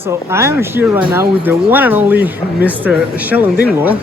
So I am here right now with the one and only Mr. Sheldon Dingwall,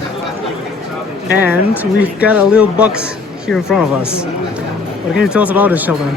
and we've got a little box here in front of us. What can you tell us about it, Sheldon?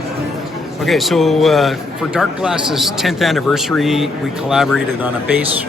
Okay, so for Dark Glass's 10th anniversary, we collaborated on a bass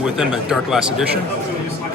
with them at Dark Glass Edition,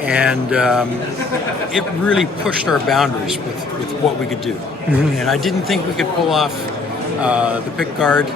and it really pushed our boundaries with what we could do. And I didn't think we could pull off the pick guard.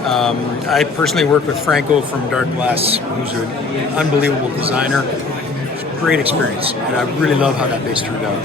I personally worked with Franco from Dark Glass, who's an unbelievable designer. It's a great experience, and I really love how that bass turned out.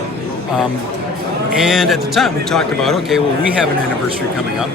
And at the time, we talked about, okay, well, we have an anniversary coming up.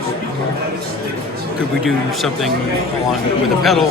Could we do something along with a pedal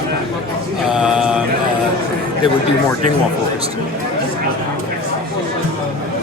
that would be more Dingwall focused?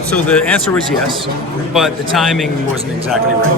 So the answer was yes, but the timing wasn't exactly right.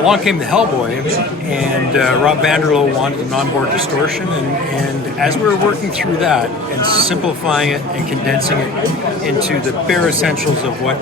Along came the Hellboy, and Rob Vanderlo wanted an onboard distortion, and as we were working through that and simplifying it and condensing it into the bare essentials of what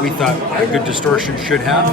we thought a good distortion should have,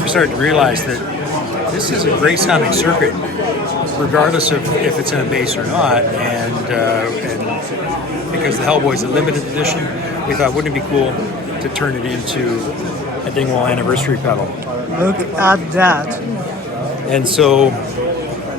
we started to realize that this is a great sounding circuit, regardless of if it's in a bass or not, and because the Hellboy is a limited edition, we thought, wouldn't it be cool to turn it into a Dingwall anniversary pedal? Look at that. And so,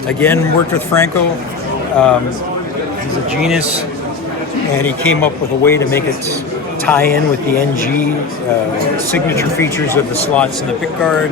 again, worked with Franco. He's a genius, and he came up with a way to make it tie in with the NG signature features of the slots in the pickguard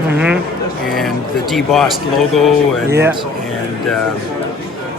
and the debossed logo, and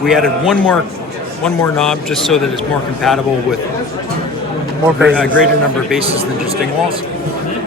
we added one more knob just so that it's more compatible with a greater number of basses than just Dingwalls.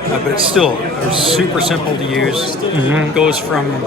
But it's still super simple to use. It goes from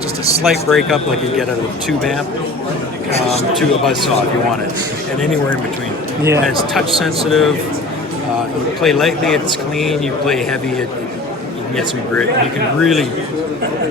just a slight breakup like you get out of a tube amp to a buzzsaw if you want it, and anywhere in between. Yeah. And it's touch sensitive. You play lightly, it's clean. You play heavy, you can get some grit. You can really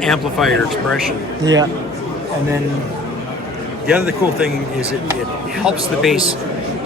amplify your expression. Yeah. And then the other cool thing is it helps the bass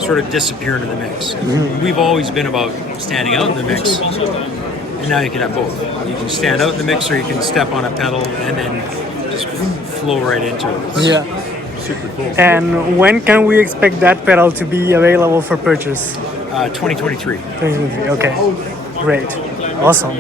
sort of disappear into the mix. We've always been about standing out in the mix, and now you can have both. You can stand out in the mix, or you can step on a pedal and then just flow right into it. It's super cool. And when can we expect that pedal to be available for purchase? 2023. 2023, okay. Great. Awesome.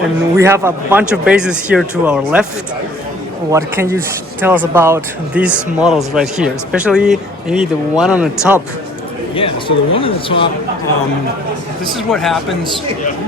And we have a bunch of basses here to our left. What can you tell us about these models right here, especially maybe the one on the top? Yeah, so the one on the top, this is what happens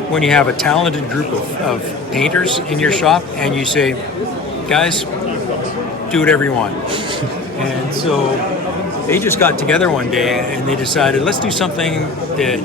when you have a talented group of painters in your shop and you say, guys, do whatever you want. And so they just got together one day and they decided, let's do something that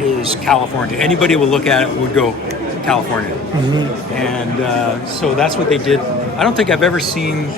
is California. Anybody will look at it would go, California. And so that's what they did. I don't think I've ever seen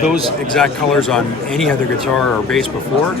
those exact colors on any other guitar or bass before,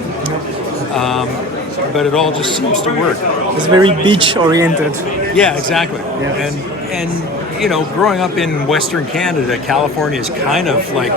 but it all just seems to work. It's very beach oriented. Yeah, exactly. Yeah. And you know, growing up in Western Canada, California is kind of like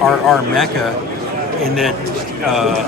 our mecca, in that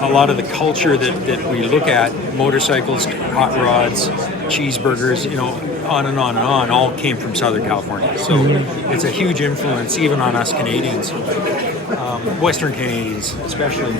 a lot of the culture that we look at, motorcycles, hot rods, cheeseburgers, you know, on and on and on, all came from Southern California. So it's a huge influence even on us Canadians, Western Canadians especially.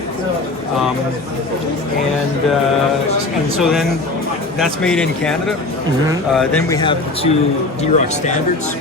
And so then that's made in Canada. Then we have the two D-Roc standards.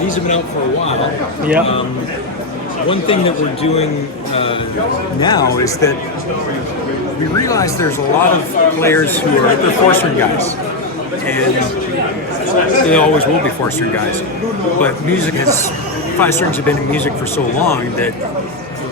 These have been out for a while. Yeah. One thing that we're doing now is that we realize there's a lot of players who are, they're four-string guys, and they always will be four-string guys, but music has, five strings have been in music for so long that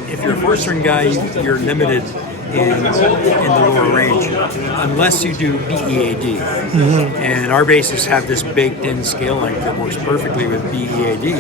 if you're a four-string guy, you're limited in the lower range, unless you do BEAD. And our basses have this baked-in scale length that works perfectly with BEAD.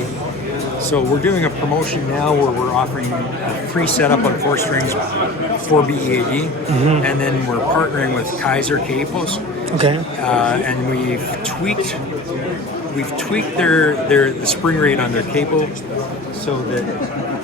So we're doing a promotion now where we're offering a free setup on four strings for BEAD, and then we're partnering with Kaiser Cables. Okay. And we've tweaked the spring rate on their cable so that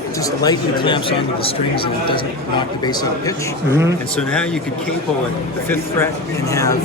it just lightly clamps onto the strings and it doesn't knock the bass out of pitch. And so now you could cable at the 5th fret and have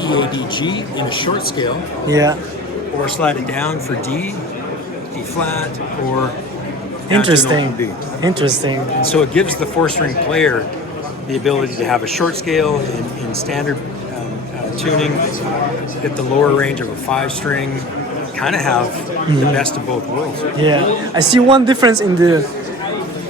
EADG in a short scale. Yeah. Or slide it down for D flat, or down to an open B. Interesting. And so it gives the 4-string player the ability to have a short scale in standard tuning, get the lower range of a 5-string, kind of have the best of both worlds. Yeah, I see one difference in the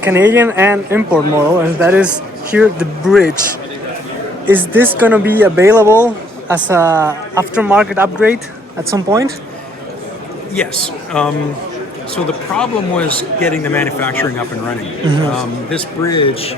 Canadian and import model, and that is here the bridge. Is this gonna be available as a aftermarket upgrade at some point? Yes. So the problem was getting the manufacturing up and running. This bridge,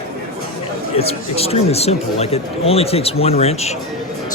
it's extremely simple. Like, it only takes one wrench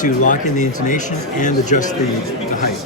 to lock in the intonation and adjust the height.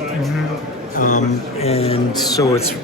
And so it's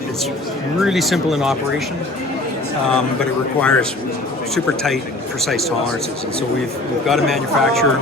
really simple in operation, but it requires super tight, precise tolerances. And so we've got a manufacturer.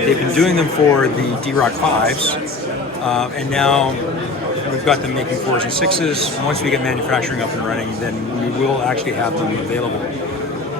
They've been doing them for the D-Roc 5s, and now we've got them making 4s and 6s. Once we get manufacturing up and running, then we will actually have them available.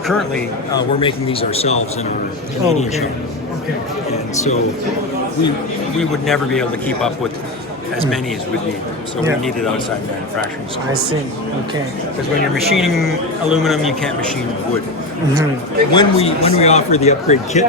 Currently, we're making these ourselves in our Canadian shop. And so we would never be able to keep up with as many as we'd need. So we needed outside manufacturing. So I see. Okay. because when you're machining aluminum, you can't machine wood. When we offer the upgrade kit,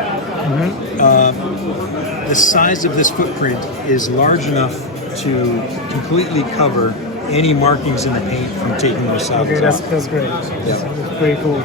the size of this footprint is large enough to completely cover any markings in the paint from taking those sides. Okay, that's great. Yeah. That's pretty cool.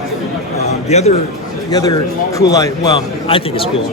The other cool, I think it's cool,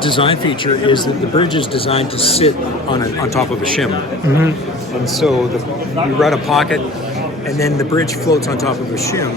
design feature is that the bridge is designed to sit on top of a shim. And so you run a pocket, and then the bridge floats on top of a shim.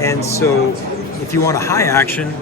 And so if you want a high action,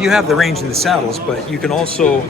you have the range in the saddles, but you can also,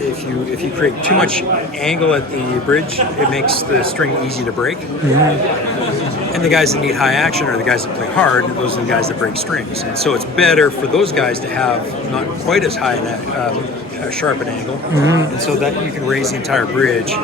if you create too much angle at the bridge, it makes the string easy to break. And the guys that need high action are the guys that play hard, and those are the guys that break strings. And so it's better for those guys to have not quite as high a sharp an angle, and so that you can raise the entire bridge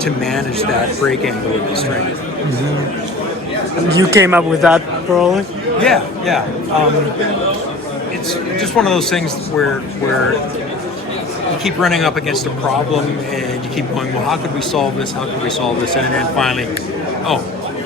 to manage that break angle of the string. You came up with that, probably? Yeah. It's just one of those things where you keep running up against a problem and you keep going, well, how could we solve this? How could we solve this? And then finally,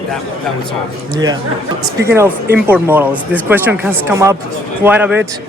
that would solve it. Yeah. Speaking of import models, this question has come up quite a bit.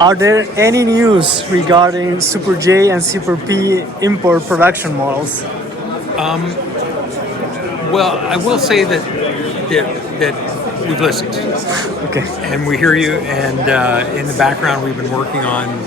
Are there any news regarding Super J and Super P import production models? Well, I will say that we've listened. Okay. And we hear you, and in the background we've been working on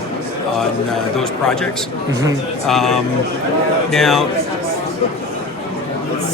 those projects. Now,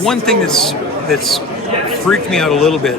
one thing that's freaked me out a little bit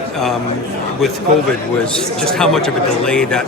with COVID was just how much of a delay that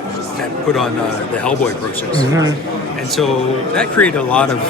put on the Hellboy process. And so that created a lot of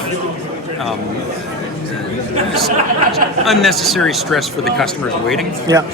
unnecessary stress for the customers waiting. Yeah.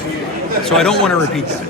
So I don't want to repeat that.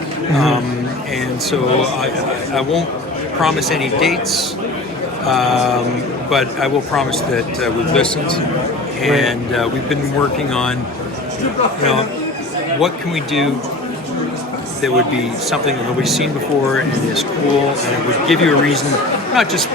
And so I won't promise any dates, but I will promise that we've listened, and we've been working on, what can we do that would be something that nobody's seen before and is cool, and it would give you a reason, not just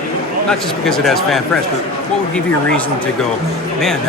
because it has fan frets, but what would give you a reason to go, man,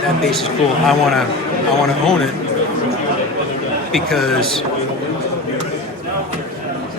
that bass is cool. I want to own it because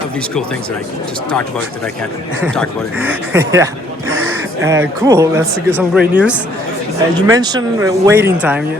of these cool things that I just talked about that I can't talk about anymore. Yeah. Cool. That's some great news. You mentioned waiting time.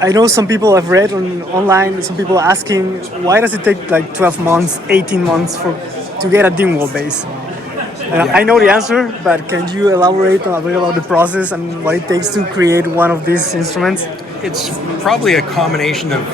I know some people have read online, some people are asking, why does it take like 12 months, 18 months to get a Dingwall bass? And I know the answer, but can you elaborate a bit about the process and what it takes to create one of these instruments? It's probably a combination of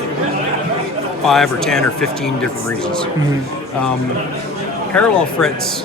5 or 10 or 15 different reasons. Parallel frets,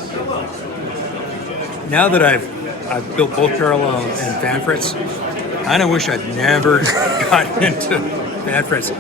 now that I've built both parallel and fan frets, I kind of wish I'd never gotten into fan frets,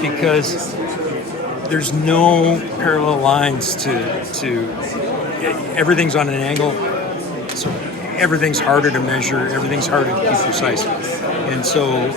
because there's no parallel lines to everything's on an angle, so everything's harder to measure, everything's harder to keep precise. And so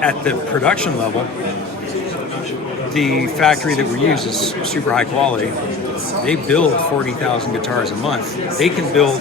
at the production level, the factory that we use is super high quality. They build 40,000 guitars a month. They can build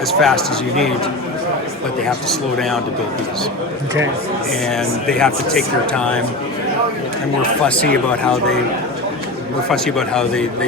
as fast as you need but they have to slow down to build these. Okay. And they have to take their time, and we're fussy about how they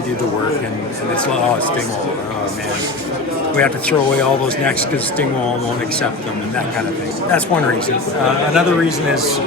do the work, and it's like, it's Dingwall. Oh man, we have to throw away all those necks because Dingwall won't accept them, and that kind of thing. That's one reason. Another reason is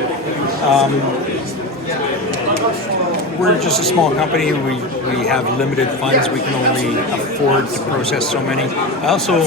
we're just a small company. We have limited funds. We can only afford to process so many. I also,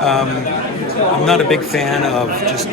I'm not a big fan of just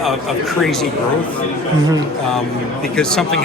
of crazy growth, because something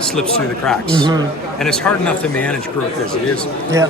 slips through the cracks, and it's hard enough to manage growth as it is. Yeah.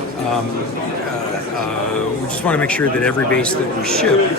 We just want to make sure that every bass that we ship,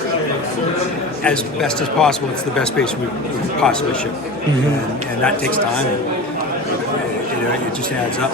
as best as possible, it's the best bass we can possibly ship, and that takes time. It just adds up.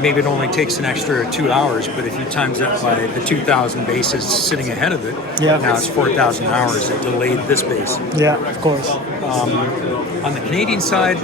Maybe it only takes an extra 2 hours, but if you times that by the 2,000 bases sitting ahead of it, now it's 4,000 hours. It delayed this bass. Yeah, of course. On the Canadian side,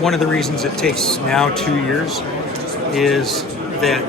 one of the reasons it takes now 2 years is that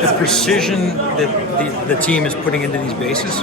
the precision that the team is putting into these basses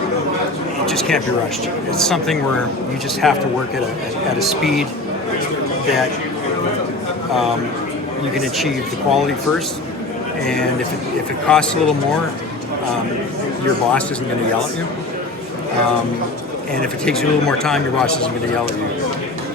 just can't be rushed. It's something where you just have to work at a speed that you can achieve the quality first, and if it costs a little more, your boss isn't going to yell at you. And if it takes you a little more time, your boss isn't going to yell at you.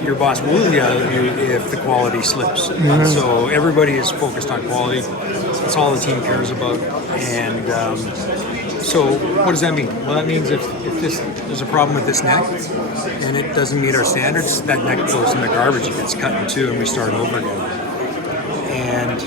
Your boss will yell at you if the quality slips. So everybody is focused on quality. That's all the team cares about. And so what does that mean? Well, that means if there's a problem with this neck and it doesn't meet our standards, that neck goes in the garbage. It gets cut in two and we start over again. And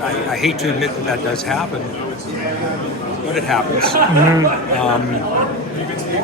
I hate to admit that does happen, but it happens.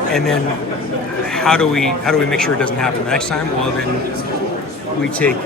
And then how do we make sure it doesn't happen the next time? Well, then we take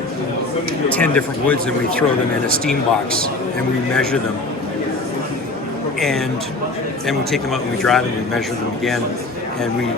10 different woods and we throw them in a steam box and we measure them. And then we take them out and we dry them and measure them again, and we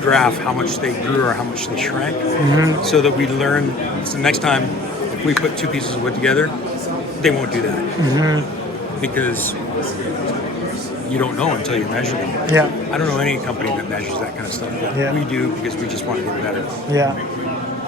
graph how much they grew or how much they shrank, so that we learn. So next time, if we put two pieces of wood together, they won't do that, because you don't know until you measure them. Yeah. I don't know any company that measures that kind of stuff, but we do, because we just want to get better. Yeah.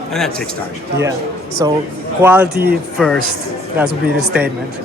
And that takes time. Yeah. So quality first. That would be the statement.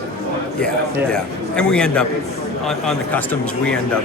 Yeah. And we end up on the customs. We end up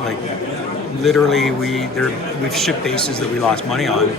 like literally we've shipped bases that we lost money on,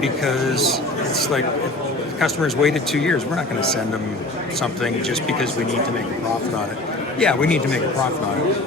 because it's like the customers waited 2 years. We're not going to send them something just because we need to make a profit on it. Yeah, we need to make a profit on it,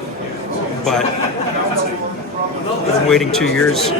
but waiting 2 years.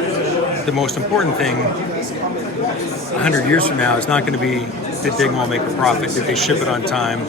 The most important thing 100 years from now is not going to be, did Dingwall make a profit? Did they ship it on time?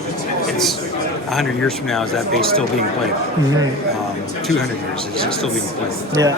It's 100 years from now, is that bass still being played? 200 years, is it still being played? Yeah.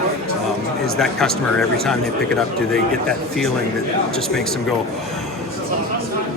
Is that customer, every time they pick it up, do they get that feeling that just makes them go,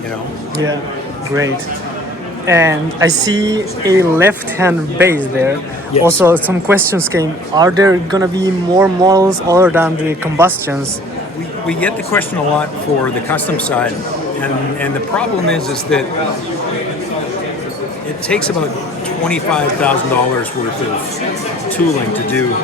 you know? Yeah, great. And I see a left-hand bass there. Yes. Also, some questions came. Are there going to be more models other than the combustions? We get the question a lot for the custom side, and the problem is that it takes about $25,000 worth of tooling to do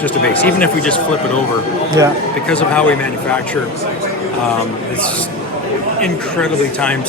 just a bass, even if we just flip it over. Yeah. Because of how we manufacture, it's incredibly time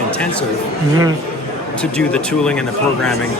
intensive to do the tooling and the programming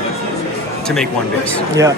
to make one bass. Yeah.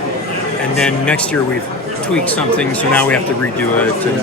And then next year we've tweaked something, so now we have to redo it, and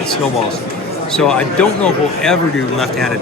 it snowballs. So I don't know if we'll ever do left-handed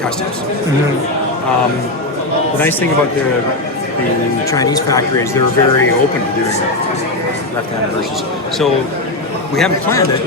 customs. The nice thing about the Chinese factory is they're very open to doing left-handed versions. So we haven't planned it,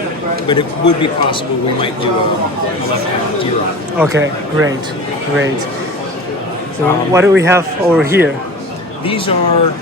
but it would be possible we might do a left-handed D-Roc. Okay, great. So what do we have over here? These are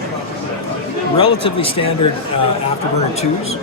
relatively standard afterburner 2s,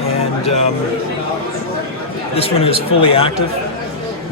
and this one is fully active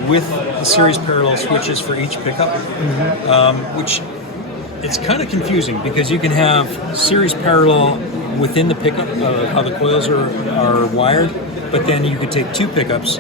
with the series parallel switches for each pickup, which it's kind of confusing because you can have series parallel within the pickup, how the coils are wired, but then you could take two pickups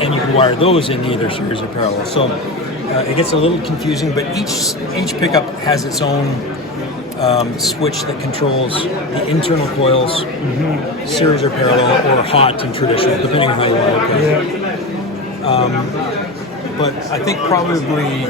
and you can wire those in either series or parallel. So it gets a little confusing, but each pickup has its own switch that controls the internal coils, series or parallel, or hot and traditional, depending on how you want to look at it. But I think probably,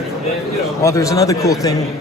well, there's another cool thing,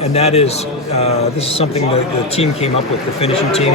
and that is, this is something that the team came up with, the finishing team.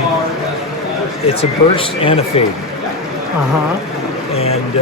It's a burst and a fade. And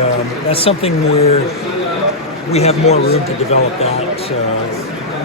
that's something where we have more room to develop that.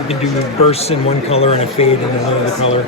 You can do bursts in one color and a fade in another color.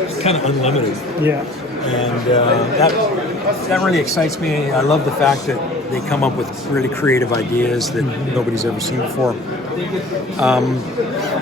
It's kind of unlimited. Yeah. And that really excites me. I love the fact that they come up with really creative ideas that nobody's ever seen before.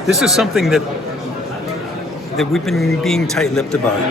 This is something that we've been being tight-lipped about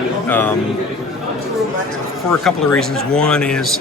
for a couple of reasons. One is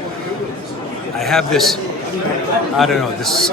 I have this, I don't know, this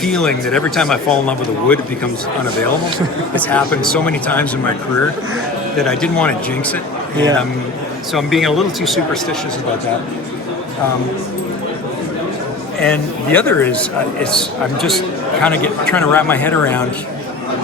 feeling that every time I fall in love with a wood, it becomes unavailable. It's happened so many times in my career that I didn't want to jinx it. Yeah. And so I'm being a little too superstitious about that. And the other is, I'm just kind of trying to wrap my head around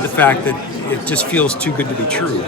the fact that it just feels too good to be true.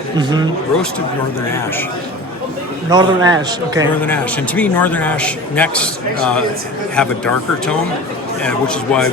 Roasted northern ash. Northern ash, okay. Northern ash, and to me, northern ash necks have a darker tone, which is why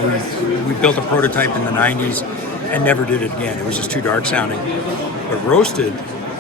we built a prototype in the '90s and never did it again. It was just too dark sounding. But roasted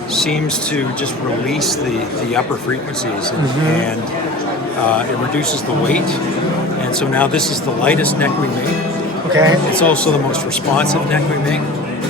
seems to just release the upper frequencies, and it reduces the weight. And so now this is the lightest neck we make. Okay. It's also the most responsive neck we make,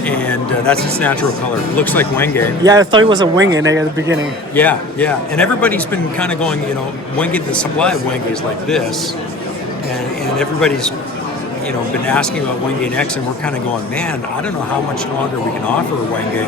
and that's its natural color. It looks like Wenge. Yeah, I thought it was a wing in at the beginning. Yeah. And everybody's been kind of going, Wenge, the supply of Wenge is like this, and everybody's, been asking about Wenge necks, and we're kind of going, man, I don't know how much longer we can offer Wenge,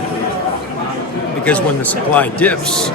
because when the supply dips,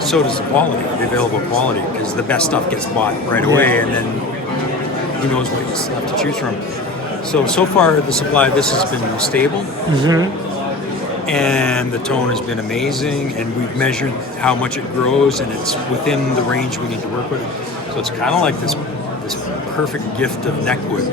so does the quality, the available quality, because the best stuff gets bought right away, and then who knows what you have to choose from. So far, the supply of this has been stable, and the tone has been amazing, and we've measured how much it grows, and it's within the range we need to work with. So it's kind of like this perfect gift of neck wood.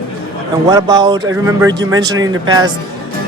And what about, I remember you mentioned in the past,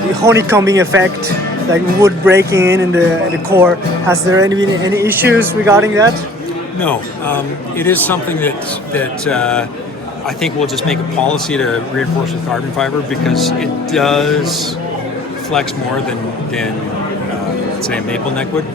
the honeycombing effect, like wood breaking in the core. Has there been any issues regarding that? No, it is something that I think we'll just make a policy to reinforce with carbon fiber, because it does flex more than let's say, a maple neck wood.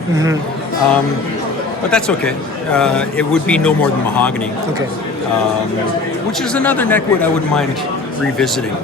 But that's okay. It would be no more than mahogany. Okay. Which is another neck wood I wouldn't mind revisiting.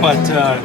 But I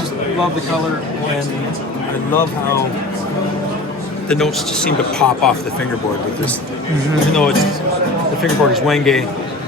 just love the color, and I love how the notes just seem to pop off the fingerboard with this. Even though the fingerboard is Wenge,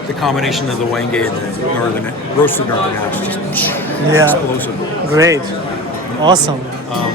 the combination of the Wenge and the roasted northern ash just explosive. Great. Awesome.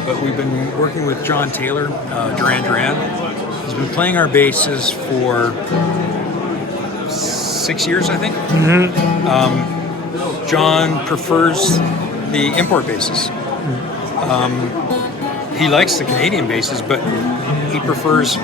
But we've been working with John Taylor, Duran. He's been playing our basses for 6 years, I think. John prefers the import basses. He likes the Canadian basses, but he prefers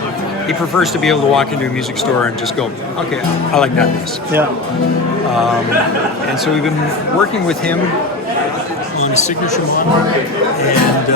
to be able to walk into a music store and just go, okay, I like that bass. Yeah. And so we've been working with him on a signature model, and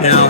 now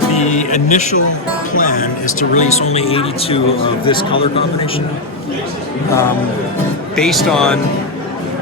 the initial plan is to release only 82 of this color combination, based on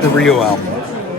the Rio album.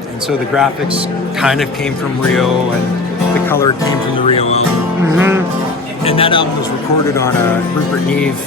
And so the graphics kind of came from Rio, and the color came from the Rio album. And that album was recorded on a Rupert Neve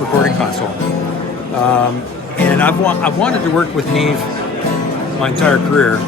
recording console. And I've wanted to work with Neve my entire career,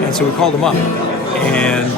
and so we called him up, and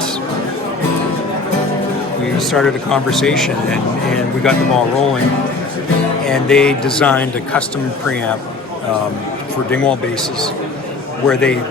we started a conversation, and we got the ball rolling, and they designed a custom preamp for Dingwall basses, where they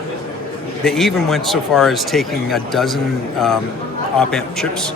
even went so far as taking a dozen op-amp chips,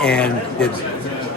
and they'd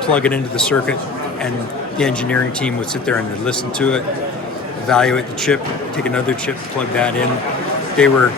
plug it into the circuit, and the engineering team would sit there and they'd listen to it, evaluate the chip, take another chip, plug that in. They were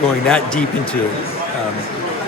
going that deep into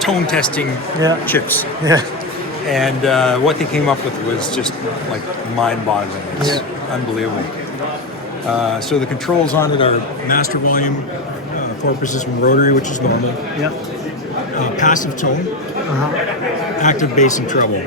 tone testing chips. Yeah. And what they came up with was just like mind-boggling. It's unbelievable. So the controls on it are master volume, 4 position rotary, which is normal. Yeah. Passive tone, active bass and treble.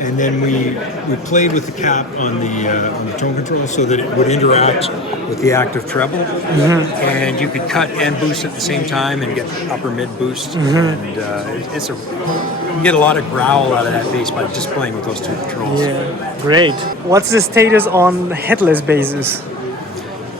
And then we played with the cap on the tone control so that it would interact with the active treble, and you could cut and boost at the same time and get upper mid boost. And you can get a lot of growl out of that bass by just playing with those two controls. Yeah, great. What's the status on headless basses?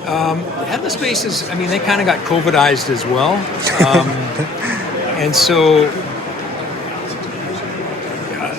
Headless basses, I mean, they kind of got COVIDized as well, and so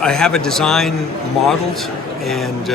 I have a design modeled, and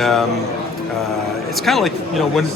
it's kind of like, you know, when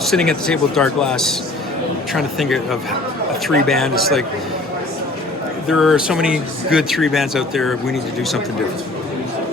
sitting at the table with dark glass, trying to think of a 3-band, it's like there are so many good 3-bands out there. We need to do something different.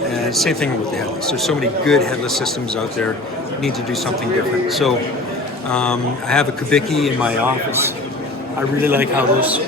And same thing with the headless. There's so many good headless systems out there. We need to do something different. So I have a Kubicki in my office. I really like how those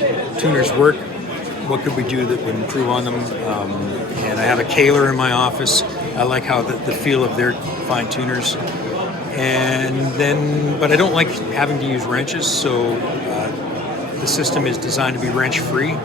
tuners work. What could we do that would improve on them? And I have a Kaler in my office. I like how the feel of their fine tuners. And then, but I don't like having to use wrenches, so the system is designed to be wrench free.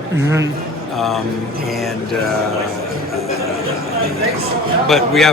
But we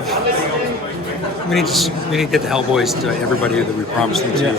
need to get the Hellboys to everybody that we promised them to.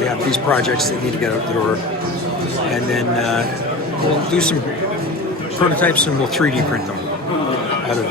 We have these projects that need to get out the door, and then we'll do some prototypes and we'll 3D print them out of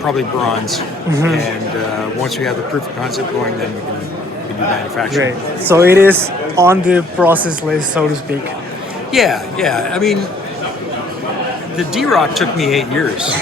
probably bronze. And once we have the proof of concept going, then we can do manufacturing. Great. So it is on the process list, so to speak. Yeah. I mean, the D-Roc took me 8 years.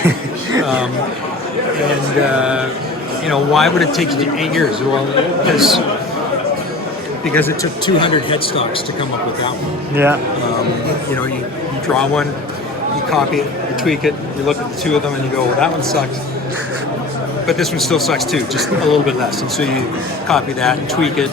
You know, why would it take you 8 years? Well, because it took 200 headstocks to come up with that one. Yeah. You know, you draw one, you copy it, you tweak it, you look at the two of them and you go, well, that one sucked. But this one still sucks too, just a little bit less. And so you copy that and tweak it.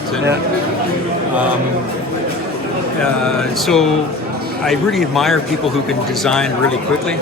And so I really admire people who can design really quickly,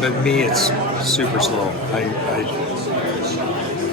but me, it's super slow. I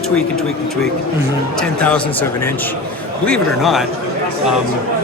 tweak and tweak and tweak, 10,000ths of an inch. Believe it or not,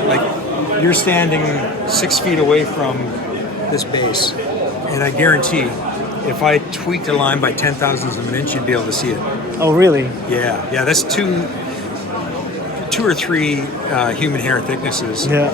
like you're standing 6 feet away from this bass, and I guarantee if I tweaked a line by 10,000ths of an inch, you'd be able to see it. Oh, really? Yeah. That's two or three human hair thicknesses. Yeah.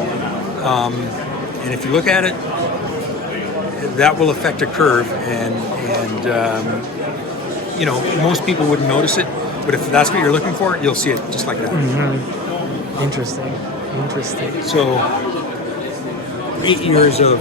And if you look at it, that will affect a curve, and you know, most people wouldn't notice it, but if that's what you're looking for, you'll see it just like that. Interesting. So 8 years of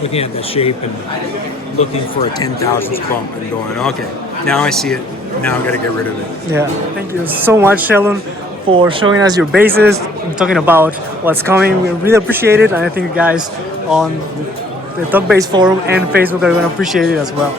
looking at the shape and looking for a 10,000th bump and going, okay, now I see it, now I've got to get rid of it. Yeah. Thank you so much, Sheldon, for showing us your basses and talking about what's coming. We really appreciate it, and I think you guys on the Talk Bass forum and Facebook are going to appreciate it as well.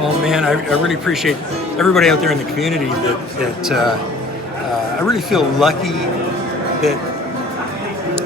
Oh man, I really appreciate everybody out there in the community that I really feel lucky that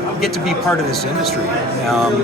I get to be part of this industry.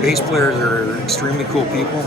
Bass players are extremely cool people.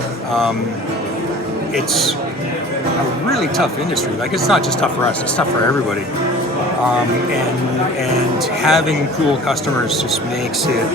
It's a really tough industry. Like, it's not just tough for us, it's tough for everybody. And having cool customers just makes it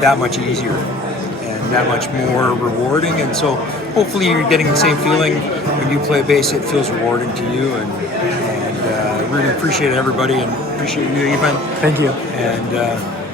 that much easier and that much more rewarding. And so hopefully you're getting the same feeling when you play bass. It feels rewarding to you, and really appreciate everybody, and appreciate you, Ivan. Thank you. And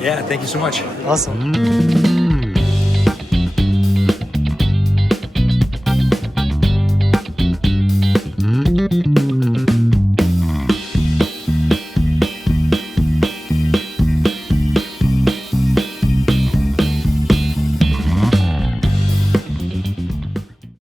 yeah, thank you so much. Awesome.